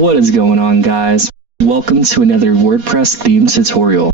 What is going on, guys? Welcome to another WordPress theme tutorial.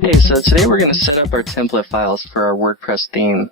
Hey, so today we're going to set up our template files for our WordPress theme.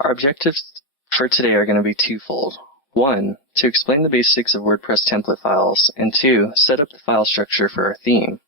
Our objectives for today are going to be twofold. One, to explain the basics of WordPress template files, and two, set up the file structure for our theme.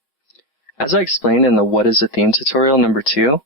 As I explained in the What is a Theme tutorial number 2,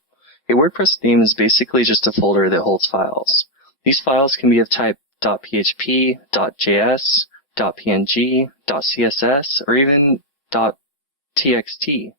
a WordPress theme is basically just a folder that holds files. These files can be of type .php, .js, .png, .css, or even .txt.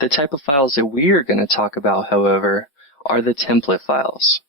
The type of files that we are going to talk about, however, are the template files.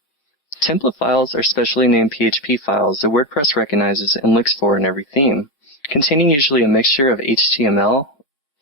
Template files are specially named PHP files that WordPress recognizes and looks for in every theme, containing usually a mixture of HTML,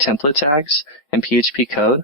template tags, and PHP code.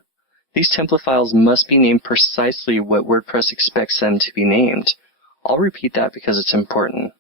These template files must be named precisely what WordPress expects them to be named. I'll repeat that because it's important.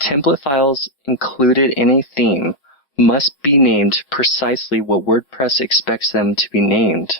Template files included in a theme must be named precisely what WordPress expects them to be named.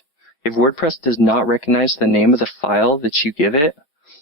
If WordPress does not recognize the name of the file that you give it,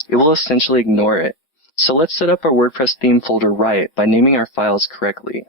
it will essentially ignore it. So let's set up our WordPress theme folder right by naming our files correctly.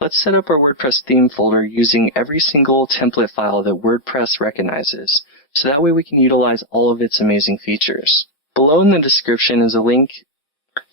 Let's set up our WordPress theme folder using every single template file that WordPress recognizes, so that way we can utilize all of its amazing features. Below in the description is a link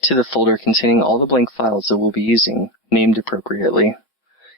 to the folder containing all the blank files that we'll be using, named appropriately.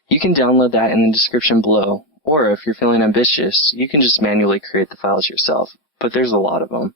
You can download that in the description below, or if you're feeling ambitious, you can just manually create the files yourself, but there's a lot of them.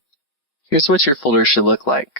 Here's what your folder should look like.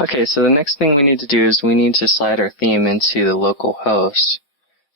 Okay, so the next thing we need to do is we need to slide our theme into the local host.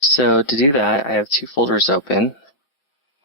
So to do that, I have two folders open.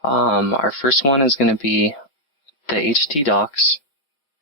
Our first one is going to be the htdocs,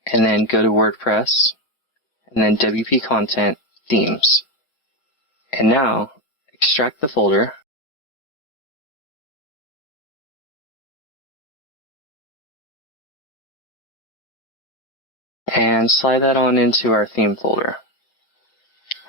and then go to WordPress, and then WP Content Themes. And now, extract the folder, and slide that on into our theme folder.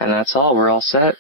And that's all, we're all set.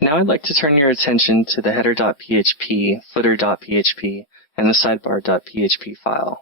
Now I'd like to turn your attention to the header.php, footer.php, and the sidebar.php file.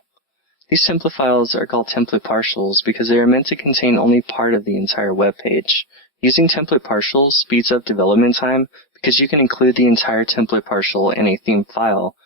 These template files are called template partials because they are meant to contain only part of the entire web page. Using template partials speeds up development time because you can include the entire template partial in a theme file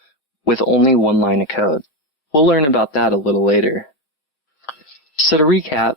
with only one line of code. We'll learn about that a little later. So to recap,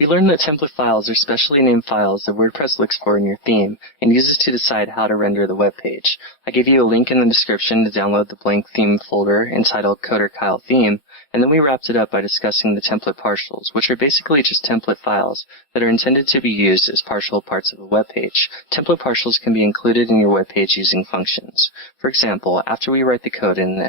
we learned that template files are specially named files that WordPress looks for in your theme and uses to decide how to render the web page. I gave you a link in the description to download the blank theme folder entitled Coder Kyle Theme, and then we wrapped it up by discussing the template partials, which are basically just template files that are intended to be used as partial parts of a web page. Template partials can be included in your web page using functions. For example, after we write the code in the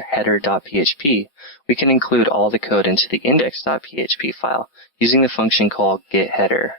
header.php, we can include all the code into the index.php file using the function called getHeader.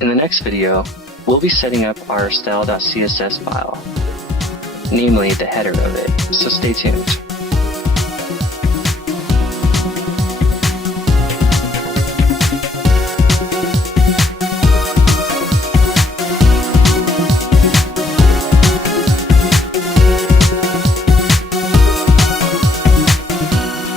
In the next video, we'll be setting up our style.css file, namely the header of it, so stay tuned.